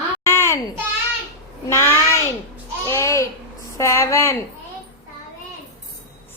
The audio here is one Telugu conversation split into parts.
10, 9, 8, 7,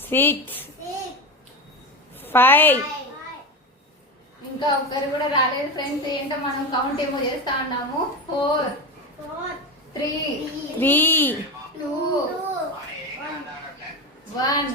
6, 5. ఇంకా ఒక్కరు కూడా రాలేదు ఫ్రెండ్స్. ఏంటో మనం కౌంట్ ఏమో చేస్తా ఉన్నాము. 4, 3, 2, 1.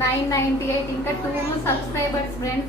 998. ఇంకా 2 subscribers friends.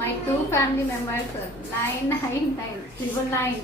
My 2 family members. 999.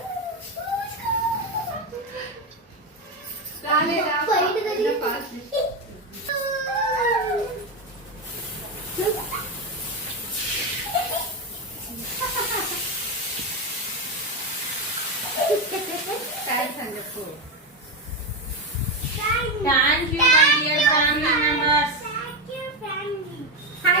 Thank you, my dear family members. Thank you, family. Hi.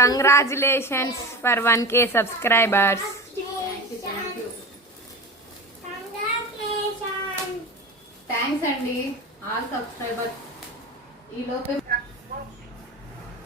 Congratulations for 1K subscribers. Thanks అండి ఆల్ సబ్స్క్రైబర్స్. ఈ లోపే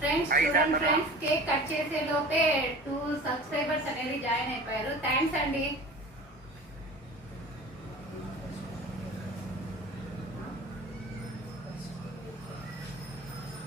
ఫ్రెండ్స్ చూడండి ఫ్రెండ్స్, కేక్ కట్ చేసే లోపే 2 సబ్స్క్రైబర్స్ అనేది జాయిన్ అయిపోయారు. థ్యాంక్స్ అండి.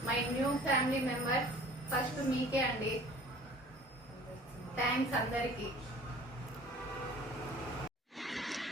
My new family members, first మీకే అండి థ్యాంక్స్ అందరికి.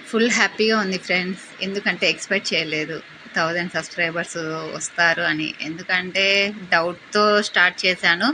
ఫుల్ హ్యాపీగా ఉంది ఫ్రెండ్స్. ఎందుకంటే ఎక్స్పెక్ట్ చేయలేదు 1000 సబ్స్క్రైబర్స్ వస్తారు అని. ఎందుకంటే డౌట్తో స్టార్ట్ చేశాను,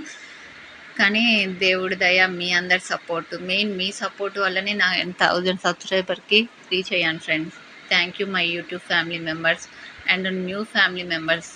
కానీ దేవుడి దయ, మీ అందరి సపోర్టు, మెయిన్ మీ సపోర్ట్ వల్లనే నా 1000 సబ్స్క్రైబర్కి రీచ్ అయ్యాను friends. Thank you my YouTube family members and new family members,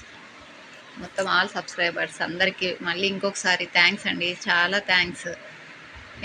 మొత్తం ఆల్ సబ్స్క్రైబర్స్ అందరికీ మళ్ళీ ఇంకొకసారి థ్యాంక్స్ అండి. చాలా థ్యాంక్స్.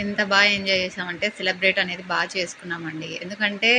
ఎంత బాగా ఎంజాయ్ చేసామంటే సెలబ్రేట్ అనేది బాగా చేసుకున్నామండి. ఎందుకంటే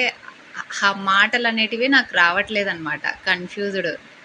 ఆ మాటలు అనేటివి నాకు రావట్లేదు అనమాట.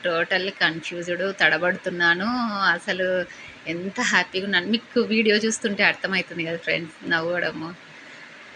టోటల్ కన్ఫ్యూజ్డ్, తడబడుతున్నాను. అసలు ఎంత హ్యాపీగా ఉన్నాను. మీకు వీడియో చూస్తుంటే అర్థమవుతుంది కదా ఫ్రెండ్స్, నవ్వడము.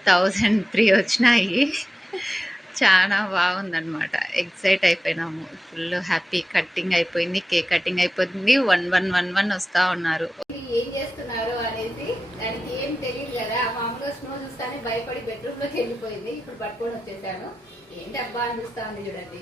1003 వచ్చినాయి. చాలా బాగుందనమాట. ఎక్సైట్ అయిపోయినాము. Full happy. కట్టింగ్ అయిపోయింది, కేక్ కటింగ్ అయిపోతుంది. 1111 వస్తూ ఉన్నారు. ఏం చేస్తున్నారు అనేసి దానికి ఏం తెలియదు కదా. మామూలుగా స్నో చూస్తానే భయపడి బెడ్రూమ్ లోకి వెళ్ళిపోయింది. ఇప్పుడు పట్టుకొని వచ్చేసాను. ఏంటి అబ్బా అని చూస్తా ఉంది చూడండి.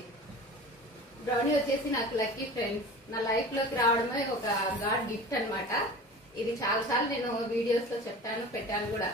బ్రౌనీ వచ్చేసి నాకు లక్కీ ఫ్రెండ్స్. నా లైఫ్ లోకి రావడమే ఒక గాడ్ గిఫ్ట్ అనమాట. ఇది చాలా సార్లు నేను వీడియోస్ లో చెప్తాను, పెట్టాను కూడా.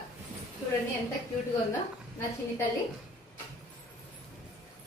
చూడండి ఎంత క్యూట్ గా ఉందో నా చిన్ని తల్లి.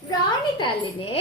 బ్రౌనీ తల్లినే